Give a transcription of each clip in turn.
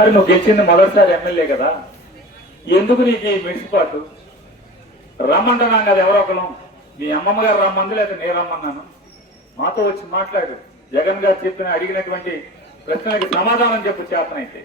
మరి నువ్వు గెలిచింది మొదటిసారి ఎమ్మెల్యే కదా, ఎందుకు నీకు ఈ మిడిసిపాటు? రమ్మంటున్నాం కదా ఎవరో ఒకరు, మీ అమ్మమ్మ గారు రమ్మంది లేదా నేను రమ్మన్నాను, మాతో వచ్చి మాట్లాడు. జగన్ గారు అడిగినటువంటి ప్రశ్నలకి సమాధానం చెప్పు చేతనైతే.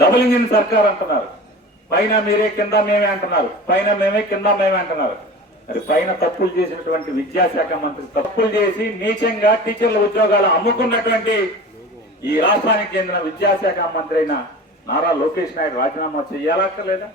డబుల్ ఇంజిన్ సర్కార్ అంటున్నారు, పైన మీరే కింద మేమే అంటున్నారు, పైన మేమే కింద మేమే అంటున్నారు. మరి పైన తప్పులు చేసినటువంటి విద్యాశాఖ మంత్రి తప్పులు చేసి నీచంగా టీచర్ల ఉద్యోగాలు అమ్ముకున్నటువంటి ఈ రాష్ట్రానికి చెందిన విద్యాశాఖ మంత్రి అయిన నారా లోకేష్ నాయుడు రాజీనామా చేయాలక్కర్లేదా?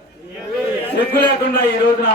సిగ్గు లేకుండా ఈ రోజున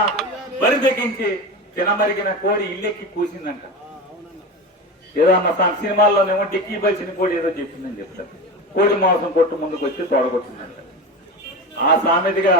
బరి తెగించి తినమరిగిన కోడి ఇల్లెక్కి కూసిందంట. ఏదో అన్న సినిమాల్లోనేమో డిక్కీ బలిసిన కోడి ఏదో చెప్పిందని చెప్తారు. కోడి మాంసం కొట్టు ముందుకు వచ్చి తోడగొట్టిందంట. ఆ సామెతగా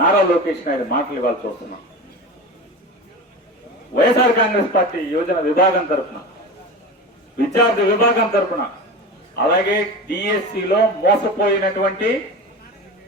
నారా లోకేష్ నాయుడు మాటలు ఇవాళ చూస్తున్నాం. వైఎస్ఆర్ కాంగ్రెస్ పార్టీ యువజన విభాగం తరఫున, విద్యార్థి విభాగం తరఫున, అలాగే డిఎస్సిలో మోసపోయినటువంటి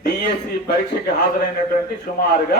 డిఎస్సి పరీక్షకి హాజరైనటువంటి సుమారుగా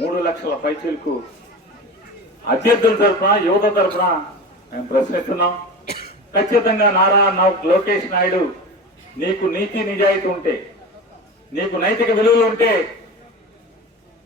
3 లక్షల పైచీలకు అభ్యర్థుల తరఫున, యువత తరఫున మేము ప్రశ్నిస్తున్నాం. ఖచ్చితంగా నారా లోకేష్ నాయుడు, నీకు నీతి నిజాయితీ ఉంటే, నీకు నైతిక విలువలు ఉంటే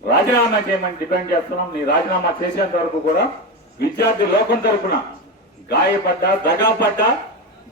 రాజీనామా చేయమని డిమాండ్ చేస్తున్నాం. నీ రాజీనామా చేసేంత వరకు కూడా విద్యార్థి లోకం తరఫున గాయపడ్డ, దగాపడ్డ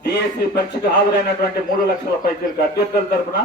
డిఎస్సి పరీక్షకు హాజరైనటువంటి 3 లక్షల పైచీలకు అభ్యర్థుల తరఫున,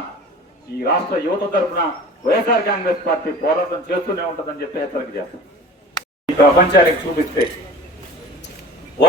ఈ రాష్ట్ర యువత తరఫున వైఎస్ఆర్ కాంగ్రెస్ పార్టీ పోరాటం చేస్తూనే ఉంటుందని చెప్పి హెచ్చరిక చేస్తాం. ఈ ప్రపంచానికి చూపిస్తే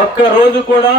ఒక్క రోజు కూడా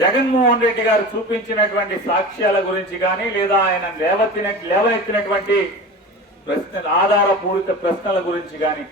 జగన్మోహన్ రెడ్డి గారు చూపించినటువంటి సాక్ష్యాల గురించి కానీ, లేదా ఆయన లేవనెత్తినటువంటి ప్రశ్నలు, ఆధారపూరిత ప్రశ్నల గురించి కానీ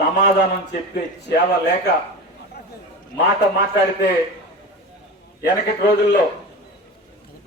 సమాధానం చెప్పే చేవ లేక మాట మాట్లాడితే, వెనకటి రోజుల్లో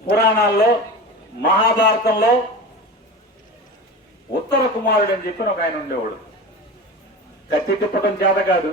పురాణాల్లో, మహాభారతంలో ఉత్తర కుమారుడు అని చెప్పిన ఒక ఆయన ఉండేవాడు. కత్తి తిప్పటం చేత కాదు,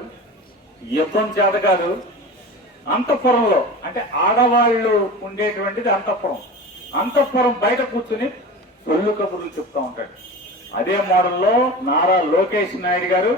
యుద్ధం చేత కాదు, అంతఃపురంలో అంటే ఆడవాళ్ళు ఉండేటువంటిది అంతఃపురం. అంతఃపురం బయట కూర్చుని సొల్లు కబుర్లు చెప్తా ఉంటాడు. అదే మోడల్లో నారా లోకేష్ నాయుడు గారు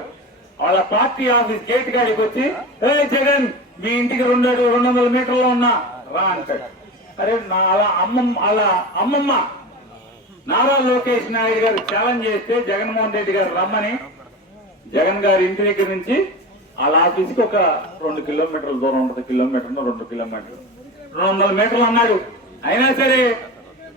వాళ్ళ పార్టీ ఆఫీస్ గేట్ కాడికి వచ్చి, ఏ జగన్ మీ ఇంటికి 200 మీటర్లో ఉన్నా రా అంటాడు. అరే అలా అమ్మమ్మ నారా లోకేష్ నాయుడు గారు ఛాలెంజ్ చేస్తే జగన్మోహన్ రెడ్డి గారు రమ్మని జగన్ గారి ఇంటి దగ్గర నుంచి వాళ్ళ ఆఫీస్కి ఒక 2 కిలోమీటర్ల దూరం ఉంటుంది. కిలోమీటర్ 2 కిలోమీటర్లు 200 మీటర్లు అన్నాడు. అయినా సరే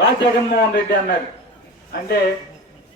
రా జగన్మోహన్ రెడ్డి అన్నాడు. అంటే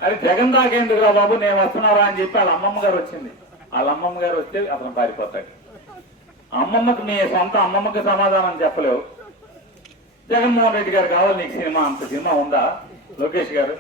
అరే జగన్ దాకేందుకురా బాబు, నేను వస్తున్నారా అని చెప్పి వాళ్ళ అమ్మమ్మ గారు వచ్చింది. వాళ్ళ అమ్మమ్మ గారు వస్తే అతను పారిపోతాడు. అమ్మమ్మకి మీ సొంత అమ్మమ్మకి సమాధానం చెప్పలేవు. జగన్మోహన్ రెడ్డి గారు కావాలి నీకు సినిమా, అంత సినిమా ఉందా లోకేష్ గారు?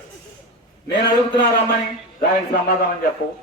నేను అడుగుతున్నా రమ్మని, దానికి సమాధానం చెప్పవు.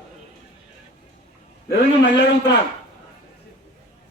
నిజంగా మళ్ళీ అడుగుతున్నాను,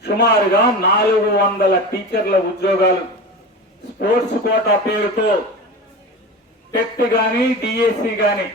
సుమారుగా 400 టీచర్ల ఉద్యోగాలు స్పోర్ట్స్ కోటా పేరుతో టెట్ గాని డిఎస్సి గాని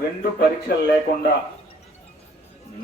2 పరీక్షలు లేకుండా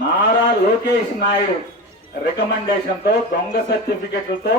నారా లోకేష్ నాయుడు రికమెండేషన్ తో దొంగ సర్టిఫికెట్లతో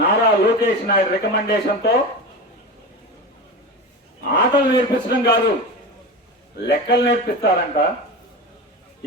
నారా లోకేష్ నాయుడు రికమెండేషన్ తో ఆటలు నేర్పించడం కాదు, లెక్కలు నేర్పిస్తారంట,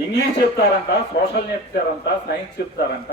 ఇంగ్లీష్ చెప్తారంట, సోషల్ నేర్పుతారంట, సైన్స్ చెప్తారంట.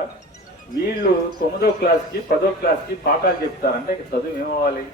వీళ్ళు 9వ క్లాస్కి 10వ క్లాస్కి పాఠాలు చెప్తారంటే చదువు ఏమవ్వాలి?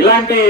ఇలాంటి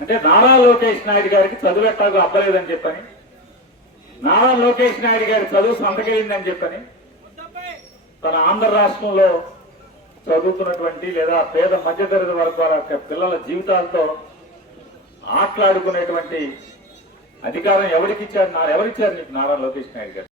అంటే నారా లోకేష్ నాయుడు గారికి చదువు ఎట్టాగో అబ్బలేదని చెప్పని, నారా లోకేష్ నాయుడు గారి చదువు సంతకెళ్ళిందని చెప్పని, తన ఆంధ్ర రాష్ట్రంలో చదువుతున్నటువంటి లేదా పేద మధ్యతరగతి వర్గాల పిల్లల జీవితాలతో ఆటలాడుకునేటువంటి అధికారం ఎవరిచ్చారు నీకు నారా లోకేష్ నాయుడు గారు?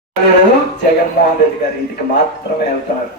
జగన్మోహన్ రెడ్డి గారి ఇంటికి మాత్రమే వెళ్తున్నారు.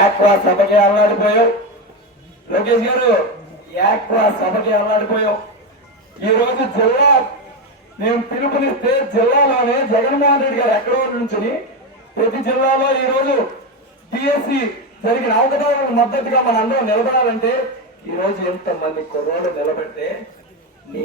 ఏక్వా సభకి అల్లాడిపోయావు లోకేష్ గారు, ఏక్వా సభకి అల్లాడిపోయావు. ఈ రోజు జిల్లా మేము పిలుపునిస్తే జిల్లాలోనే జగన్మోహన్ రెడ్డి గారు ఎక్కడో నుంచి ప్రతి జిల్లాలో ఈ రోజు డిఎస్సి జరిగిన అవకతవకలకు మద్దతుగా మన అందరం నిలబడాలంటే ఈ రోజు ఎంతమంది కుర్రోడు నిలబెడితే నీ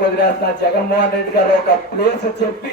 వదిలేస్తున్న జగన్మోహన్ రెడ్డి గారు ఒక ప్లేస్ చెప్పి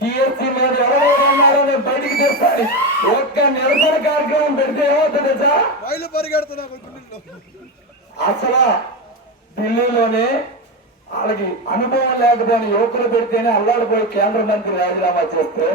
డిఎస్సి మీద ఎవరు ఉన్నారో నేను బయటికి తెస్తాను. ఒక్క నిరసన కార్యక్రమం పెడితే ఏమవుతుంది అసలు ఢిల్లీలోనే వాళ్ళకి అనుభవం లేకపోయిన యువకులు పెడితేనే అల్లాడిపోయి కేంద్ర మంత్రి రాజీనామా చేస్తే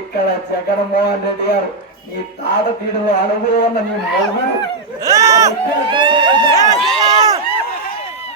ఇక్కడ జగన్మోహన్ రెడ్డి గారు నీ తాత తీడులో అనుభవం ఉన్న నీ మొగుడు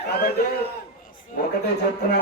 కాబట్టి ఒకటే చెప్తున్నా,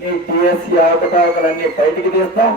నీ టీఎస్సీ అవకతవకలన్నీ బయటికి తీస్తాం.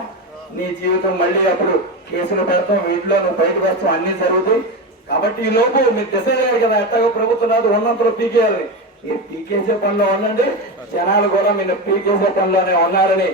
నీ జీవితం మళ్ళీ అప్పుడు కేసులు పెడతాం, వీటిలో నువ్వు బయటకు వస్తాం, అన్ని జరుగుతాయి. కాబట్టి ఈ లోపు మీరు డిసైడ్ అయ్యారు కదా, ఎట్టగా ప్రభుత్వం రాదు ఉన్నంతలో పీకేయాలని. మీరు పీకేసే పనిలో ఉండండి, జనాలు కూడా మీరు పీకేసే పనిలోనే ఉన్నారని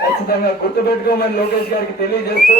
ఖచ్చితంగా గుర్తుపెట్టుకోమని లోకేష్ గారికి తెలియజేస్తూ,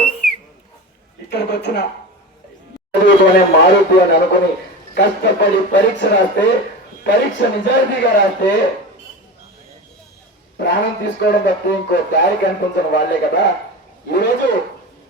ఇక్కడికి వచ్చిన మారుతూ అని అనుకుని కష్టపడి పరీక్ష రాస్తే, పరీక్ష నిజాయితీగా రాస్తే ప్రాణం తీసుకోవడం తప్ప ఇంకో దారి కనిపించిన వాళ్లే కదా. ఈరోజు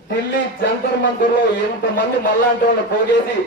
ఢిల్లీ జంతర్ మంతర్ లో ఎంతమంది మళ్ళాంటి వాళ్ళని పోగేసి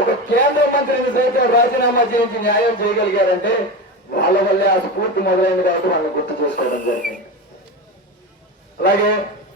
ఒక కేంద్ర మంత్రిని సైతం రాజీనామా చేయించి న్యాయం చేయగలిగారంటే వాళ్ళ వల్లే ఆ స్ఫూర్తి మొదలైంది కాబట్టి వాళ్ళని గుర్తు చేసుకోవడం జరిగింది. అలాగే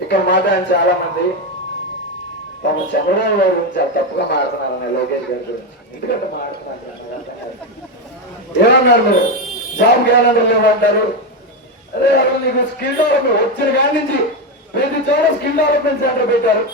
ఇక్కడ మాట్లాడిన చాలా మంది తమ చంద్రబాబు గారి గురించి తప్పుగా మాట్లాడుతున్నారన్న లోకేష్ గారి గురించి. ఎందుకంటే మాట్లాడుతున్నారు ఏమన్నారు, మీరు జాబ్ క్యాలెండర్లు ఇవ్వమంటారు. అదే వాళ్ళు నీకు స్కిల్ డెవలప్మెంట్ వచ్చిన కాడి నుంచి ప్రతి చోట స్కిల్ డెవలప్మెంట్ సెంటర్ పెట్టారు.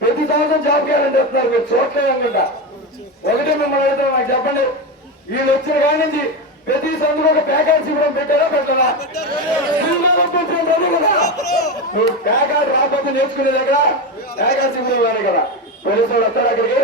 ప్రతి సంవత్సరం జాబ్ క్యాలెండర్ ఇస్తున్నారు. మీరు చూడలేదు అనుకుంటా. ఒకటే మిమ్మల్ని అడిగితే నాకు చెప్పండి, వీళ్ళు వచ్చిన కాడి నుంచి ప్రతి సంవత్సరం ఒక ప్యాకేజ్ ఇవ్వడం పెట్టారా పెట్టారా? స్కిల్ డెవలప్మెంట్ సెంటర్ కదా. నువ్వు ప్యాకేజ్ రాకపోతే నేర్చుకునే దగ్గర ప్యాకేజ్ ఇవ్వడం కదా. పోలీసు వాళ్ళు వస్తారు అక్కడికి.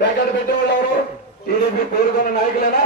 ప్యాకేజ్ పెట్టేవాళ్ళు ఎవరు? టీడీపీ పేరుకున్న నాయకులేనా?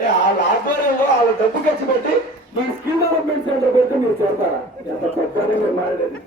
వాళ్ళ ఆధ్వర్యంలో వాళ్ళ డబ్బు ఖర్చు పెట్టి మీరు స్కిల్ డెవలప్మెంట్ సెంటర్ పెడితే మీరు చేస్తారా? ఎంత కొత్తనే మీరు మాట్లాడేది.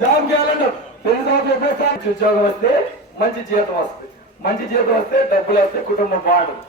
జాబ్ క్యాలెండర్ ప్రతి సంవత్సరం ఉద్యోగం వస్తే మంచి జీతం వస్తుంది, మంచి జీతం వస్తే డబ్బులు వస్తే కుటుంబం బాగుంటుంది.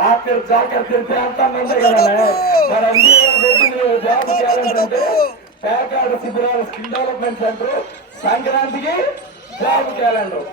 రాత్రి జాగ్రత్త తిరిగితే అంతా మందే కదా. మరి అందుకే జాబ్ క్యాలెండర్ అంటే ప్యాకార్డ్ శిబిరాలు స్కిల్ డెవలప్మెంట్ సెంటర్, సంక్రాంతికి జాబ్ క్యాలెండర్.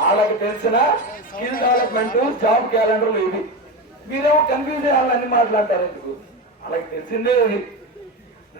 వాళ్ళకి తెలిసిన స్కిల్ డెవలప్మెంట్ జాబ్ క్యాలెండర్లు ఇవి. మీరేమో కన్ఫ్యూజ్ అయ్యాలని మాట్లాడతారు ఎందుకు? వాళ్ళకి తెలిసిందే ఇది.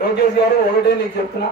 లోకేష్ గారు ఒకటే నీకు చెప్తున్నా,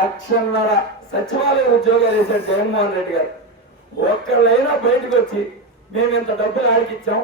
1,50,000 సచివాలయ ఉద్యోగాలు వేశాడు జగన్మోహన్ రెడ్డి గారు. ఒక్కళ్ళైనా బయటకు వచ్చి మేము ఇంత డబ్బులు ఆడికి ఇచ్చాం,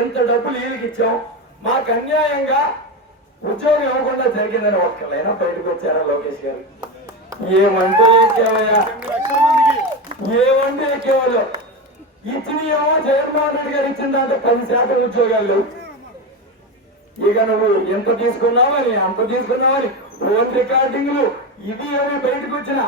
ఇంత డబ్బులు వీళ్ళకి ఇచ్చాం, మాకు అన్యాయంగా ఉద్యోగం ఇవ్వకుండా జరిగిందని ఒక్కళ్ళైనా బయటకు వచ్చారా లోకేష్ గారు? ఏమంటే ఎక్కేవయ్యా, ఏమంటే ఎక్కేవాళ్ళు. ఇచ్చినేమో జగన్మోహన్ రెడ్డి గారు ఇచ్చిన దాంట్లో 10% ఉద్యోగాలు లేవు. ఇక నువ్వు ఎంత తీసుకున్నావని అంత తీసుకున్నావని ఫోన్ రికార్డింగ్లు ఇవి ఏమి బయటకు వచ్చిన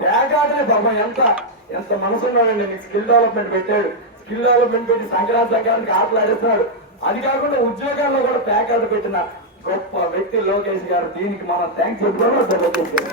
ప్యాకార్డుని పాపం ఎంత మనసు ఉన్నాడండి. నీకు స్కిల్ డెవలప్మెంట్ పెట్టాడు, స్కిల్ డెవలప్మెంట్ పెట్టి సంక్రాంతికి ఆటలాడేస్తున్నాడు. అది కాకుండా ఉద్యోగాల్లో కూడా ప్యాకార్డు పెట్టిన గొప్ప వ్యక్తి లోకేష్ గారు. దీనికి మనం థ్యాంక్స్ చెప్పుకోవాలి లోకేష్ గారు.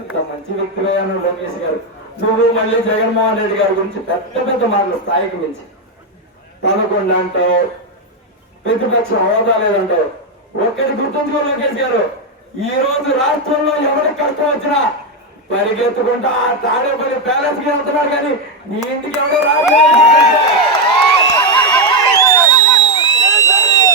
ఇంత మంచి వ్యక్తులయ్యాను లోకేష్ గారు. నువ్వు మళ్ళీ జగన్మోహన్ రెడ్డి గారి గురించి పెద్ద పెద్ద మాటలు స్థాయికి మించి 11 అంటావు, ప్రతిపక్ష హోదా లేదంటావు. ఒక్కటి గుర్తుంచుకో లోకేష్ గారు, ఈ రోజు రాష్ట్రంలో ఎవరికి కష్టం వచ్చినా పరిగెత్తుకుంటా ఆ తాడేపల్లి ప్యాలెస్ కి వెళ్తున్నారు, కానీ నీ ఇంటికి ఎవడో రాష్ట్రం.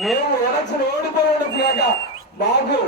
మేము ఎలక్షన్ ఓడిపోవచ్చు కాక, మాకు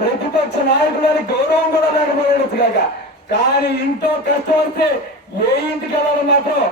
ప్రతిపక్ష నాయకులని గౌరవం కూడా లేకపోవచ్చు కాక, కానీ ఇంట్లో కష్టం వస్తే ఏ ఇంటికి వెళ్ళాలో మాత్రం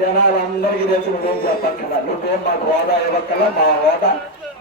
జనాలందరికీ తెలిసి నువ్వేం చెప్పాలి కదా. నువ్వేం మాకు హోదా ఇవ్వక్కల, మా హోదా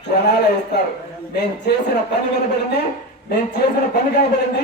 జనాలే ఇస్తారు. మేము చేసిన పని వినపడింది, మేము చేసిన పని కనపడింది.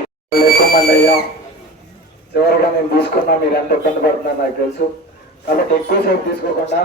ఎక్కువ మంది అయ్యాం, చివరిగా మేము తీసుకున్నాం. మీరు ఎంత ఇబ్బంది పడుతున్నారు నాకు తెలుసు. కాబట్టి ఎక్కువసేపు తీసుకోకుండా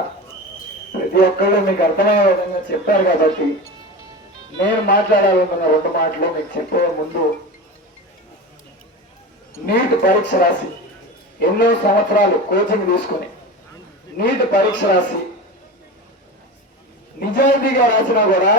ప్రతి ఒక్కళ్ళు మీకు అర్థమయ్యే విధంగా చెప్పారు. కాబట్టి నేను మాట్లాడాలనుకున్న 2 మాటలు మీకు చెప్పే ముందు, నీట్ పరీక్ష రాసి ఎన్నో సంవత్సరాలు కోచింగ్ తీసుకుని నీట్ పరీక్ష రాసి నిజాయితీగా రాసినా కూడా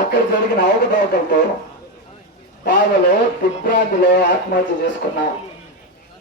అక్కడ జరిగిన అవకతవకలతో బాధలో దిగ్భ్రాంతిలో ఆత్మహత్య చేసుకున్న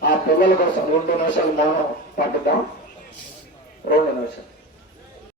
ఆ పిల్లల కోసం 2 నిమిషాలు మౌనం పట్టుద్దాం. 2 నిమిషాలు.